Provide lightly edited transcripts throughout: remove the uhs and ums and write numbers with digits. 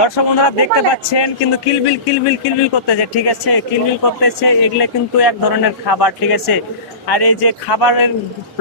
দর্শক বন্ধুরা দেখতে পাচ্ছেন কিন্তু কিলবিল কিলবিল কিলবিল করতেছে, ঠিক আছে, কিলবিল করতেছে। এগুলো কিন্তু এক ধরনের খাবার, ঠিক আছে। আর এই যে খাবারের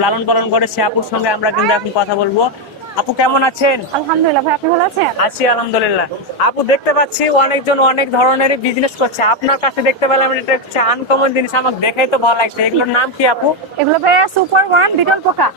লালন পালন করে সে আপুর সঙ্গে আমরা কিন্তু এখন কথা বলবো। আপু কেমন আছেন? আলহামদুলিল্লাহ ভাই, আপনি ভালো আছেন? আছি আলহামদুলিল্লাহ। আপু দেখতে পাচ্ছি অনেকজন অনেক ধরনের বিজনেস করছে, আপনার কাছে দেখতে পেলাম এটা হচ্ছে আনকমন জিনিস, আমার দেখাই তো ভালো লাগছে। এগুলোর নাম কি আপু? এগুলো ভাইয়া সুপার ওয়ার্ম বিটল পোকা।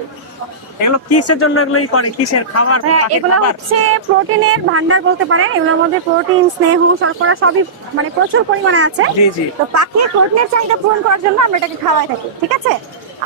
এগুলো কিসের জন্য এগুলো করে, কিসের খাবার? এগুলো হচ্ছে প্রোটিনের ভান্ডার বলতে পারেন। এগুলোর মধ্যে প্রোটিন, স্নেহ, শর্করা সবই মানে প্রচুর পরিমাণে আছে। জি জি। তো পাখির প্রোটিনের চাহিদা পূরণ করার জন্য আমরা এটাকে খাওয়াই থাকি, ঠিক আছে।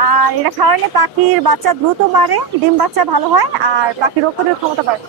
আর এটা খাওয়ালে পাখির বাচ্চা দ্রুত বাড়ে, ডিম বাচ্চা ভালো হয়, আর পাখির রোগ প্রতিরোধ ক্ষমতা বাড়ে।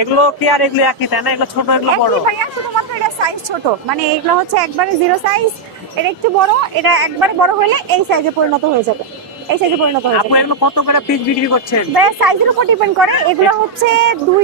এগুলো কি আর এগুলো একই তাই না? এগুলো ছোট এগুলো বড়? একই ভাইয়া, শুধুমাত্র এটা সাইজ ছোট। মানে এগুলো হচ্ছে একবারে জিরো সাইজ, এটা একটু বড়। এটা একবারে বড় হলে এই সাইজে পরিণত হয়ে যাবে, এই সাইজে পরিণত হয়ে আপু যাবে। এগুলো কত করে পিস বিক্রি করছেন? সাইজের উপর ডিপেন্ড করে। এগুলো হচ্ছে দুই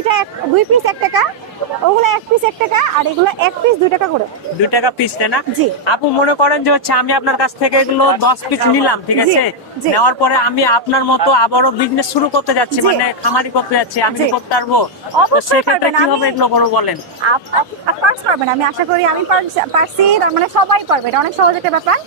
পিস 1 টাকা, ওগুলো 1 পিস 1 টাকা, আর এগুলো 1 পিস 2 টাকা করে। 2 টাকা পিস তাই না? জি। আপু মনে করেন যে হচ্ছে আমি আপনার কাছ থেকে এগুলো 10 পিস নিলাম, ঠিক আছে। জি। নেওয়ার পরে আমি আপনার মতো আবারও বিজনেস শুরু করতে যাচ্ছি, জি। মানে খামারি করতে যাচ্ছি, আমি কি জি। করতে পারবো? তো অবশ্যই সেক্ষেত্রে পারবেন। কিভাবে এগুলো বড় বলেন? পারবেন, আমি আশা করি আমি পারছি। তার মানে সবাই পারবে, এটা অনেক সহজ একটা ব্যাপার।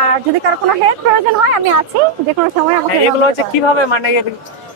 আর যদি কারো কোনো হেল্প প্রয়োজন হয়, আমি আছি, যে কোনো সময় আমাকে এগুলো হচ্ছে কিভাবে মানে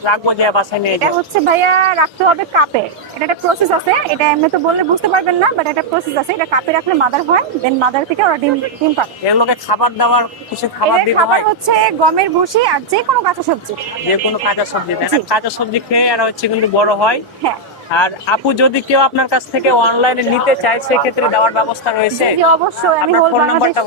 রাখবো যে বাসায় নিয়ে এটা যাবো? হচ্ছে ভাইয়া রাখতে হবে কাপে। এটা একটা প্রসেস আছে, এটা এমনি তো বললে বুঝতে পারবেন না, বাট একটা প্রসেস আছে। এটা কাপে রাখলে মাদার হয়, দেন মাদার থেকে ওরা ডিম পাবে। এগুলোকে খাবার দাবার কিছু খাবার এদের দিতে খাবার হয়? হচ্ছে গমের ভুসি আর যে কোনো কাঁচা সবজি। যে কোনো কাঁচা সবজি তাই না? জি। কাঁচা সবজি খেয়ে আর হচ্ছে কিন্তু বড় হয়। হ্যাঁ। আর আপু যদি কেউ আপনার কাছ থেকে অনলাইনে নিতে চায় সেক্ষেত্রে দেওয়ার ব্যবস্থা রয়েছে? জি অবশ্যই, আমি আপনার হোল ফোন বাংলাদেশ। নাম্বারটা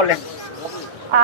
বলেন।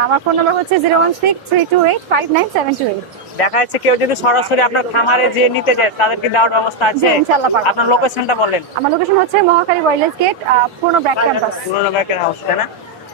আমার ফোন নাম্বার হচ্ছে 016-328-59728। দেখা যাচ্ছে কেউ যদি সরাসরি আপনার খামারে যে নিতে যায় তাদের কি দেওয়ার ব্যবস্থা আছে? জি, ইনশাআল্লাহ পারবো। আপনার লোকেশনটা বলেন। আমার লোকেশন হচ্ছে মহাখালী ওয়াইল্ডলাইফ গেট, পুরনো ব্র্যাক ক্যাম্পাস। পুরোনো ব্যাকের হাউস তাই না?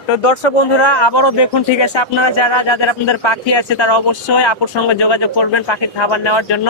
তো দর্শক বন্ধুরা আবারও দেখুন, ঠিক আছে, আপনারা যাদের আপনাদের পাখি আছে তারা অবশ্যই আপুর সঙ্গে যোগাযোগ করবেন পাখির খাবার নেওয়ার জন্য।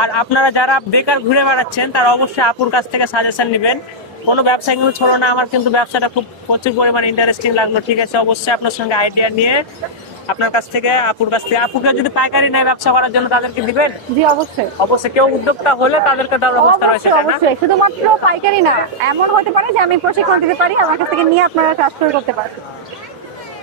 আর আপনারা যারা বেকার ঘুরে বেড়াচ্ছেন তারা অবশ্যই আপুর কাছ থেকে সাজেশন নেবেন। কোনো ব্যবসা কিন্তু ছোট না, আমার কিন্তু ব্যবসাটা খুব প্রচুর পরিমাণে ইন্টারেস্টিং লাগলো, ঠিক আছে। অবশ্যই আপনার সঙ্গে আইডিয়া নিয়ে আপনার কাছ থেকে আপুর কাছ থেকে, আপুকে যদি পাইকারি নেয় ব্যবসা করার জন্য তাদেরকে দিবেন? জি অবশ্যই। অবশ্যই কেউ উদ্যোক্তা হলে তাদেরকে দেওয়ার ব্যবস্থা রয়েছে তাই না? অবশ্যই, শুধুমাত্র পাইকারি না, এমন হতে পারে যে আমি প্রশিক্ষণ দিতে পারি, আমার কাছ থেকে নিয়ে আপনারা কাজ শুরু করতে পারেন।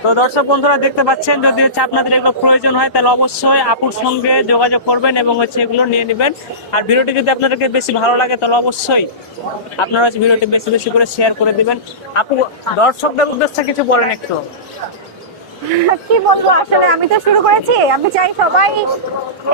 তো দর্শক বন্ধুরা দেখতে পাচ্ছেন, যদি হচ্ছে আপনাদের এগুলো প্রয়োজন হয় তাহলে অবশ্যই আপুর সঙ্গে যোগাযোগ করবেন এবং হচ্ছে এগুলো নিয়ে নেবেন। আর ভিডিওটি যদি আপনাদেরকে বেশি ভালো লাগে তাহলে অবশ্যই আপনারা হচ্ছে ভিডিওটি বেশি বেশি করে শেয়ার করে দিবেন। আপু দর্শকদের উদ্দেশ্যে কিছু বলেন একটু। কি বলবো, আসলে আমি তো শুরু করেছি, আমি চাই সবাই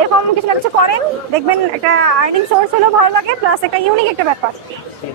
এরকম কিছু না কিছু করেন, দেখবেন একটা আর্নিং সোর্স হলেও ভালো লাগে, প্লাস একটা ইউনিক একটা ব্যাপার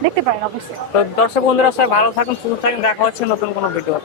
দেখতে পারেন অবশ্যই। তো দর্শক বন্ধুরা সবাই ভালো থাকুন, সুস্থ থাকুন, দেখা হচ্ছে নতুন কোনো ভিডিও।